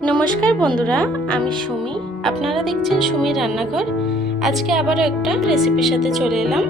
নমস্কার বন্ধুরা, আমি সুমি। আপনারা দেখছেন সুমির রান্নাঘর। আজকে আবারও একটা রেসিপির সাথে চলে এলাম।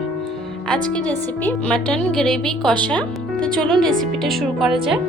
আজকের রেসিপি মাটন গ্রেভি কষা। তো চলুন রেসিপিটা শুরু করা যাক।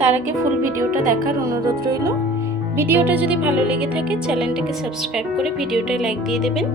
তার আগে ফুল ভিডিওটা দেখার অনুরোধ রইল। ভিডিওটা যদি ভালো লেগে থাকে চ্যানেলটাকে সাবস্ক্রাইব করে ভিডিওটায় লাইক দিয়ে দেবেন।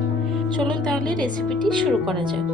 চলুন তাহলে রেসিপিটি শুরু করা যাক।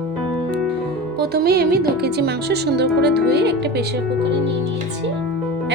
প্রথমেই আমি 2 কেজি মাংস সুন্দর করে ধুয়ে একটা প্রেসার কুকারে নিয়ে নিয়েছি।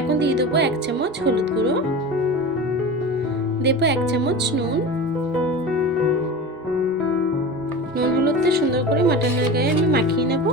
এখন দিয়ে দেবো 1 চামচ হলুদ গুঁড়ো, দেবো 1 চামচ নুন। নুন হলুদটা সুন্দর করে মাটনের গায়ে আমি মাখিয়ে নেব।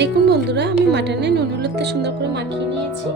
দেখুন বন্ধুরা, আমি মাটনে নুন হলুদটা সুন্দর করে মাখিয়ে নিয়েছি।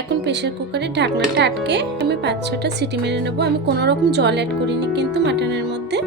এখন প্রেসার কুকারের ঢাকনাটা আটকে আমি 5-6টা সিটি মেরে নেব। আমি কোনো রকম জল অ্যাড করিনি কিন্তু মাটনের মধ্যে।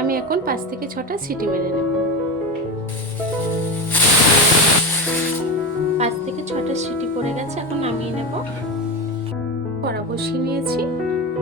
আমি এখন 5 থেকে 6টা সিটি মেরে নেব। 5 থেকে 6টা সিটি পড়ে গেছে, এখন নামিয়ে নেব। কড়া বসিয়ে নিয়েছি,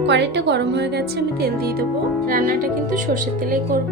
কড়াইটা গরম হয়ে গেছে। আমি তেল দিয়ে দেবো। রান্নাটা কিন্তু সর্ষের তেলেই করব।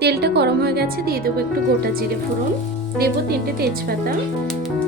তেলটা গরম হয়ে গেছে, দিয়ে দেবো একটু গোটা জিরে ফোড়ন, দেবো 3টে তেজপাতা,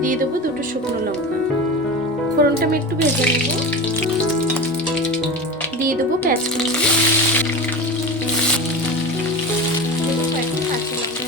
দিয়ে দেবো 2টো শুকনো লঙ্কা। ফোড়নটা আমি একটু ভেজে নেব। দিয়ে দেবো পেঁয়াজ কুচি, দেবো কয়েকটা কাঁচা লঙ্কা।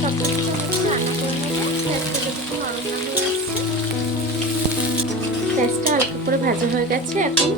সব কিছু রান্না করে নেব। পেঁয়াজটা যতক্ষণ নরম না হয়ে আসছে। পেঁয়াজটা হালকা করে ভাজা হয়ে গেছে। এখন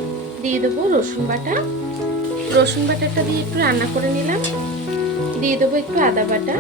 দিয়ে দেবো রসুন বাটা। রসুন বাটাটা দিয়ে একটু রান্না করে নিলাম। দিয়ে দেবো একটু আদা বাটা।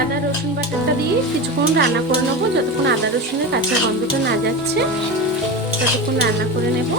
আদা রসুন বাটাটা দিয়ে কিছুক্ষণ রান্না করে নেবো। যতক্ষণ আদা রসুনের কাঁচা গন্ধটা না যাচ্ছে ততক্ষণ রান্না করে নেব।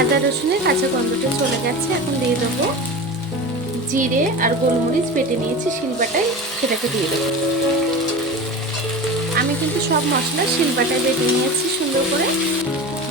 আদা রসুনের কাঁচা গন্ধটা চলে গেছে। এখন দিয়ে দেবো জিরে আর গোলমরিচ বেটে নিয়েছি শিলবাটায়, সেটাকে দিয়ে দেবো। আমি কিন্তু সব মশলা শিলবাটায় বেটে নিয়েছি সুন্দর করে।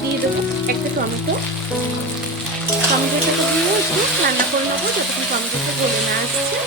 দিয়ে দেবো একটা টমেটো। টমেটোটাকে দিয়ে একটু রান্না করে নেবো যতক্ষণ টমেটোটা গলে না আসছে।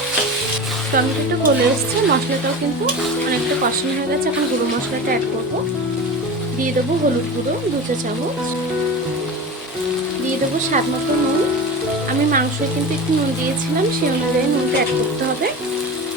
টমেটোটা গলে এসছে, মশলাটাও কিন্তু অনেকটা কষানো হয়ে গেছে। এখন গুঁড়ো মশলাটা অ্যাড করবো। দিয়ে দেবো হলুদ গুঁড়ো 2 চা চামচ, দিয়ে দেবো স্বাদ মতো নুন। আমি মাংসে কিন্তু একটু নুন দিয়েছিলাম, সেই অনুযায়ী নুনটা অ্যাড করতে হবে।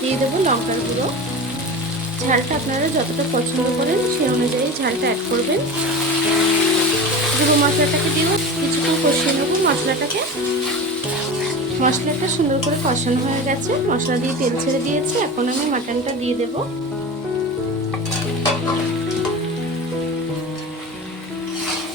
দিয়ে দেবো লঙ্কার গুঁড়ো। ঝালটা আপনারা যতটা পছন্দ করেন সেই অনুযায়ী ঝালটা অ্যাড করবেন। গুঁড়ো মশলাটাকে দিয়েও কিছুক্ষণ কষিয়ে নেবো মশলাটাকে। মশলাটা সুন্দর করে কষানো হয়ে গেছে, মশলা দিয়ে তেল ছেড়ে দিয়েছে। এখন আমি মাটনটা দিয়ে দেব।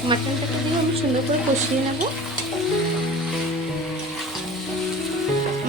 মাটনটাকে দিয়ে আমি সুন্দর করে কষিয়ে নেব।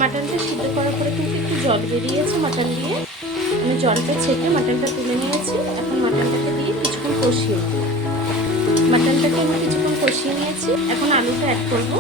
মাটনটা সিদ্ধ করার পরে কিন্তু একটু জল বেরিয়েছে মাটন দিয়ে। আমি জলটা ছেঁকে মাটনটা তুলে নিয়েছি। এখন মাটনটাকে দিয়ে কিছুক্ষণ কষিয়ে নেব। মাটনটাকে আমি কিছুক্ষণ কষিয়ে নিয়েছি। এখন আলুটা অ্যাড করব।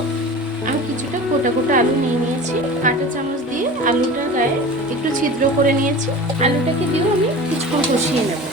আমি কিছুটা গোটা গোটা আলু নিয়ে নিয়েছি। কাঁটা চামচ দিয়ে আলুটার গায়ে একটু ছিদ্র করে নিয়েছি। আলুটাকে দিয়েও আমি কিছুক্ষণ কষিয়ে নেব।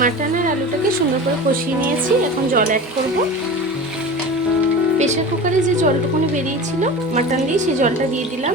মাটন আর আলুটাকে সুন্দর করে কষিয়ে নিয়েছি। এখন জল অ্যাড করব। প্রেসার কুকারে যে জলটুকুনি বেরিয়েছিল মাটন দিয়ে, সেই জলটা দিয়ে দিলাম।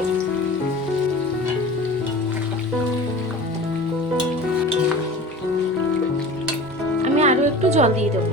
আমি আরও একটু জল দিয়ে দেবো।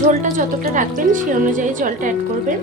ঝোলটা যতটা রাখবেন সেই অনুযায়ী জলটা অ্যাড করবেন।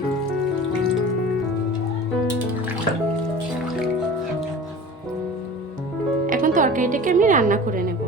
এখন তরকারিটাকে আমি রান্না করে নেব।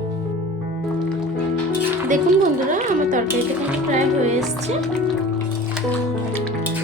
দেখুন বন্ধুরা, আমার তরকারিটা কিন্তু প্রায় হয়ে এসছে,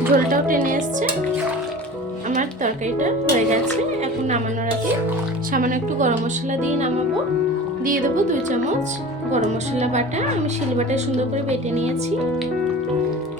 ঝোলটাও টেনে এসছে। আমার তরকারিটা হয়ে গেছে। এখন নামানোর আগে সামান্য একটু গরম মশলা দিয়ে নামাবো। দিয়ে দেবো 2 চামচ গরম মশলা বাটা। আমি শিলবাটায় সুন্দর করে বেটে নিয়েছি।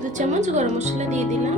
2 চামচ গরম মশলা দিয়ে দিলাম।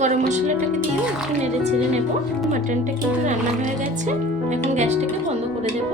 গরম মশলাটাকে দিয়ে একটু নেড়ে চেড়ে নেব। মাটনটা কিন্তু রান্না হয়ে গেছে। এখন গ্যাসটাকে বন্ধ করে দেব।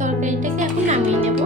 তরকারিটাকে এখন নামিয়ে নেব।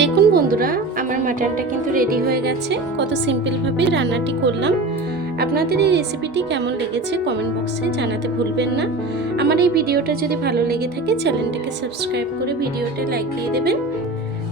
দেখুন বন্ধুরা, আমার মাটনটা কিন্তু রেডি হয়ে গেছে। কত সিম্পলভাবে রান্নাটি করলাম। আপনাদের এই রেসিপিটি কেমন লেগেছে কমেন্ট বক্সে জানাতে ভুলবেন না। আমার এই ভিডিওটা যদি ভালো লেগে থাকে চ্যানেলটাকে সাবস্ক্রাইব করে ভিডিওটা লাইক দিয়ে দেবেন।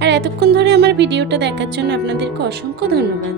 আর এতক্ষণ ধরে আমার ভিডিওটা দেখার জন্য আপনাদেরকে অসংখ্য ধন্যবাদ।